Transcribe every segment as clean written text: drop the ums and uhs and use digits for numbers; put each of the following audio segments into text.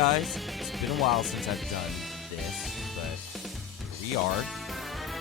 guys, it's been a while since I've done this, but here we are.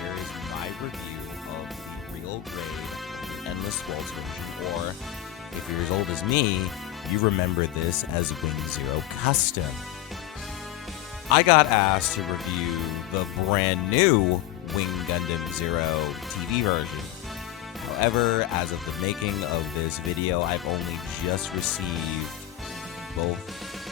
Here is my review of the real grade Endless Waltz version, or if you're as old as me, you remember this as Wing Zero Custom. I got asked to review the brand new Wing Gundam Zero TV version. However, as of the making of this video, I've only just received both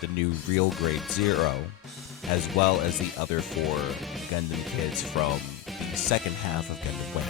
the new Real Grade Zero, as well as the other 4 Gundam kits from the second half of Gundam Wing.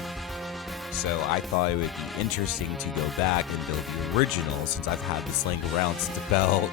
So I thought it would be interesting to go back and build the original, since I've had this laying around since about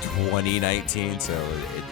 2019, so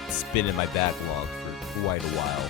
it's been in my backlog for quite a while.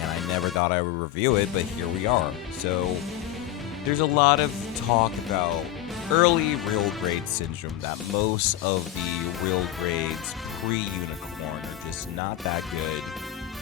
And I never thought I would review it, but here we are. So there's a lot of talk about early real grade syndrome, that most of the real grades pre-Unicorn are just not that good.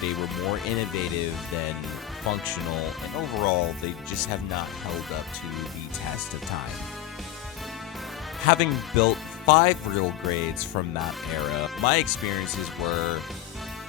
They were more innovative than functional, and overall they just have not held up to the test of time. Having built 5 real grades from that era, my experiences were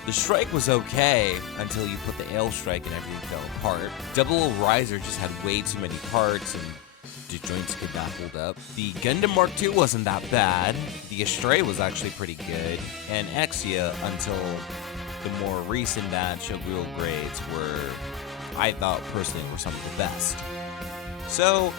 the strike was okay until you put the Ale strike and everything fell apart. Double O Riser just had way too many parts and the joints could not hold up. The Gundam Mark II wasn't that bad. The Astray was actually pretty good. And Exia, until the more recent batch of real grades, were, I thought personally, were some of the best. So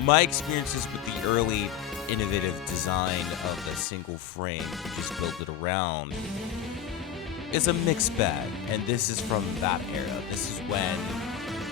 my experiences with the early innovative design of the single frame, just build it around, is a mixed bag, and this is from that era. This is when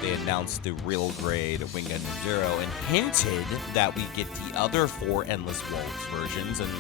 they announced the real grade Wing Gundam Zero and hinted that we get the other 4 Endless Waltz versions, and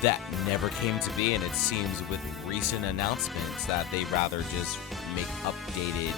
that never came to be. And it seems with recent announcements that they rather just make updated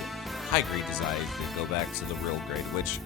high grade designs that go back to the real grade, which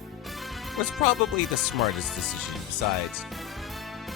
was probably the smartest decision. Besides,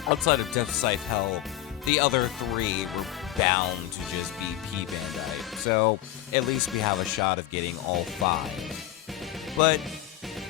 outside of Death Scythe Hell, the other 3 were bound to just be P-Bandite, so at least we have a shot of getting all 5. But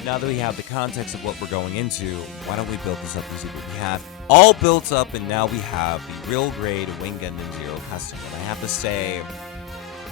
now that we have the context of what we're going into, why don't we build this up and see what we have all built up, and now we have the real grade Wing Gundam Zero Custom. And I have to say,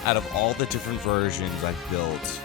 out of all the different versions I've built,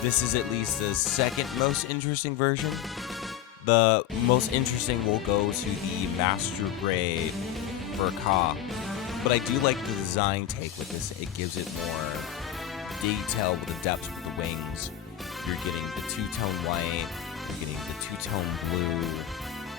this is at least the second most interesting version. The most interesting will go to the Master Grade for Ka. But I do like the design take with this. It gives it more detail with the depth with the wings. You're getting the 2-tone white, you're getting the 2-tone blue,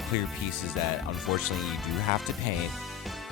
clear pieces that unfortunately you do have to paint,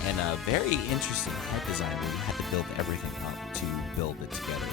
and a very interesting head design where you had to build everything up to build it together.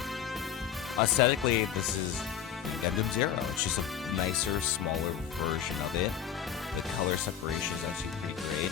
Aesthetically, this is Gundam Zero. It's just a nicer, smaller version of it. The color separation is actually pretty great.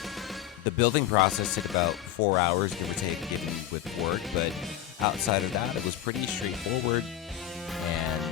The building process took about 4 hours, give or take, given with work, but outside of that, it was pretty straightforward, and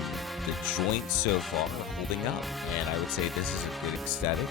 the joints so far are holding up, and I would say this is a good aesthetic,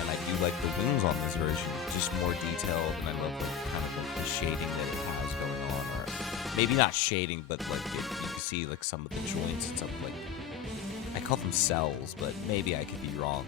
and I do like the wings on this version, just more detailed, and I love kind of the shading that it has going on, or maybe not shading, but like you can see like some of the joints and stuff, like, I call them cells, but maybe I could be wrong.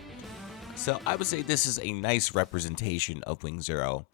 So I would say this is a nice representation of Wing Zero.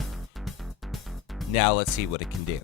Now let's see what it can do.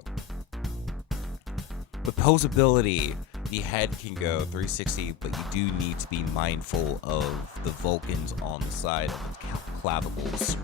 With posability, the head can go 360, but you do need to be mindful of the Vulcans on the side of the clavicles.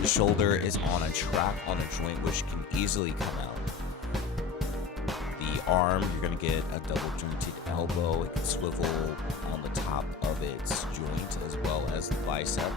The shoulder is on a track on a joint which can easily come out. The arm, you're going to get a double jointed elbow. It can swivel on the top of its joint, as well as the bicep.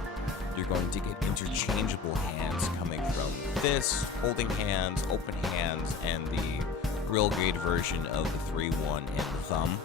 You're going to get interchangeable hands coming from fists, holding hands, open hands, and the real grade version of the 3-1 and the thumb.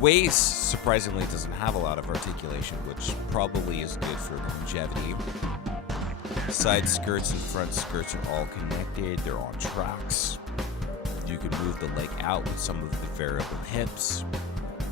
Waist, surprisingly, doesn't have a lot of articulation, which probably is good for longevity. Side skirts and front skirts are all connected. They're on tracks. You can move the leg out with some of the variable hips.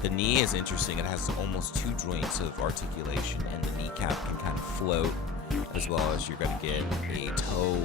The knee is interesting. It has almost 2 joints of articulation, and the kneecap can kind of float, as well as you're going to get a toe,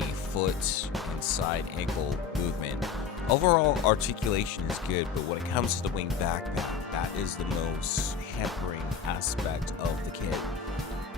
a foot, and side ankle movement. Overall, articulation is good, but when it comes to the wing backpack, that is the most hampering aspect of the kit.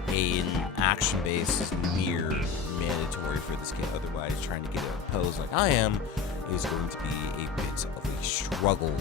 an action base is near mandatory for this kit. Otherwise, trying to get it on pose like I am is going to be a bit of a struggle.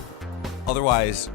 Otherwise,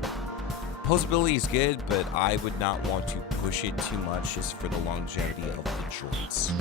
posability is good, but I would not want to push it too much just for the longevity of the joints.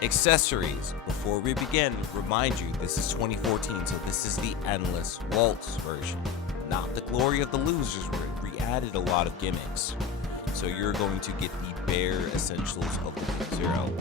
Accessories. Before we begin, remind you, this is 2014, so this is the Endless Waltz version, not the Glory of the Losers version. We added a lot of gimmicks. So you're going to get the bare essentials of the Wing Zero.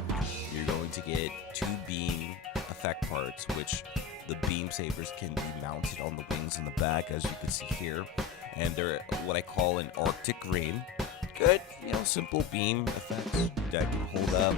You're going to get 2 beam effect parts, which the beam sabers can be mounted on the wings in the back, as you can see here. And they're what I call an Arctic Green. Good, simple beam effects that can hold up.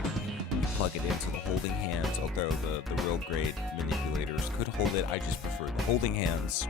You plug it into the holding hands, although the real grade manipulators could hold it. I just prefer the holding hands.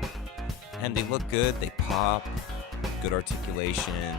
And they look good, they pop, good articulation,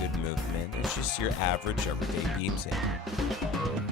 good movement. It's just your average everyday beam saber.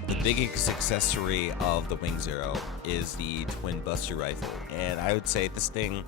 The biggest accessory of the Wing Zero is the twin buster rifle, and I would say this thing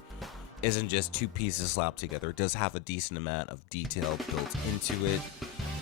isn't just 2 pieces slapped together. It does have a decent amount of detail built into it.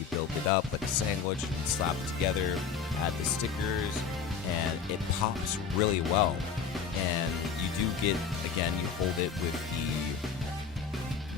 You build it up like a sandwich and slap it together, add the stickers, and it pops really well. And you do get, again, you hold it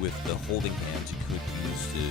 with the holding hands. You could use the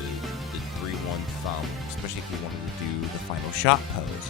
3-1 thumb, especially if you wanted to do the final shot pose.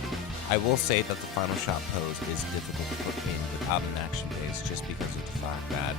I will say that the final shot pose is difficult to put in without an action base, just because of the fact that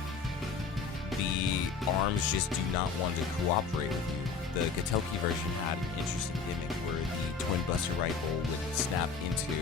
the arms just do not want to cooperate with you. The Gatoki version had an interesting gimmick where the twin buster rifle would snap into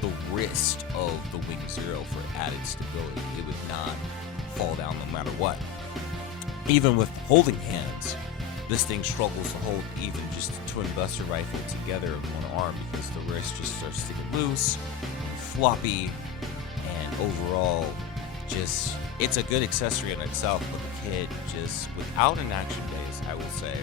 the wrist of the Wing Zero for added stability. It would not fall down no matter what. Even with holding hands, this thing struggles to hold even just a twin buster rifle together in one arm, because the wrist just starts to get loose, floppy, and overall, just, it's a good accessory in itself, but the kit just, without an action base, I will say,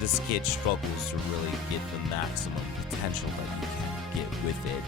this kit struggles to really get the maximum potential that you can get with it,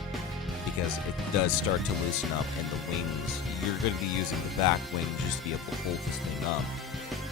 because it does start to loosen up, and the wings, you're going to be using the back wing just to be able to hold this thing up.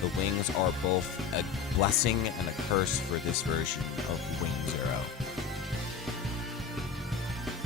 The wings are both a blessing and a curse for this version of Wing Zero.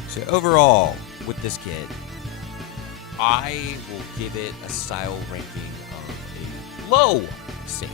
So overall, with this kit, I will give it a style ranking of a low C.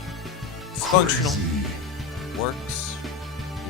It's functional, works,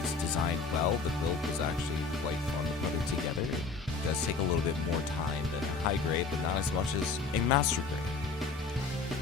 it's designed well. The build was actually quite fun to put it together. It does take a little bit more time than a high grade, but not as much as a master grade.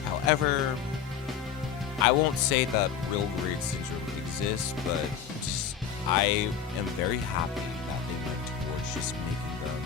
However, I won't say that real grade syndrome exists, but just, I am very happy that they went towards just making them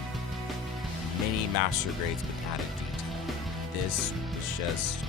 mini master grades but added detail. This is just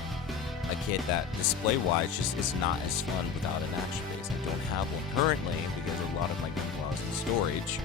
a kit that display-wise just is not as fun without an action base. I don't have one currently because a lot of my gun lost in storage,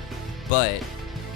but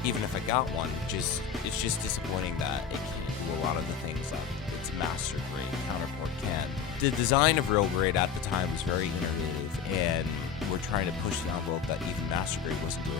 even if I got one, it's just disappointing that it can't do a lot of the things that its master grade counterpart can. The design of real grade at the time was very innovative, and we're trying to push the envelope that even master grade wasn't doing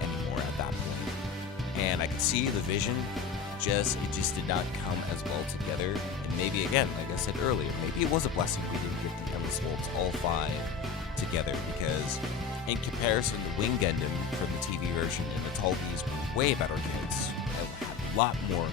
anymore at that point. And I could see the vision, it just did not come as well together. And maybe, again, like I said earlier, maybe it was a blessing we didn't get the Endless Waltz all 5 together, because in comparison to Wing Gundam from the TV version and the Talkies were way better kits. It had a lot more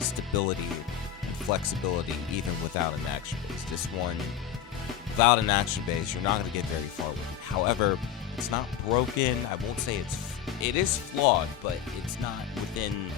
stability and flexibility even without an action base. This one, without an action base, you're not going to get very far with it. However, it's not broken. I won't say it is flawed, but it's not within,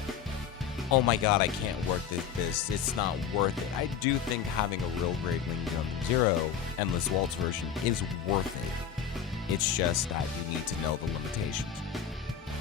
oh my god, I can't work this. It's not worth it. I do think having a real grade Wing Gundam Zero Endless Waltz version is worth it. It's just that you need to know the limitations.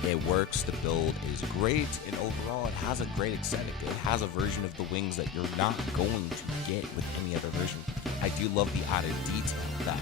It works, the build is great, and overall it has a great aesthetic. It has a version of the wings that you're not going to get with any other version. I do love the added detail that,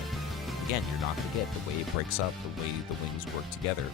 again, you're not going to get. The way it breaks up, the way the wings work together.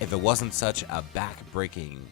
If it wasn't such a back-breaking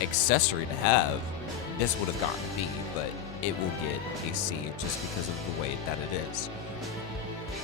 accessory to have, this would have gotten a B, but it will get a C just because of the way that it is.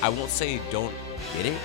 I won't say don't get it,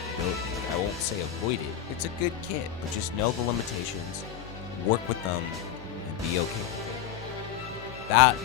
I won't say avoid it. It's a good kit, but just know the limitations, work with them, and be okay with it. That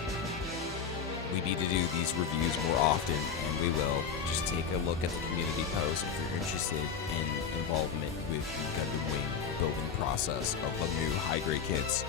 we need to do these reviews more often, and we will. Just take a look at the community post if you're interested in involvement with the Gundam Wing building process of the new high-grade kits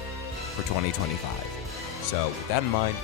for 2025. So with that in mind,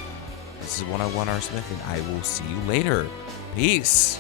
this is 101 R. Smith, and I will see you later. Peace!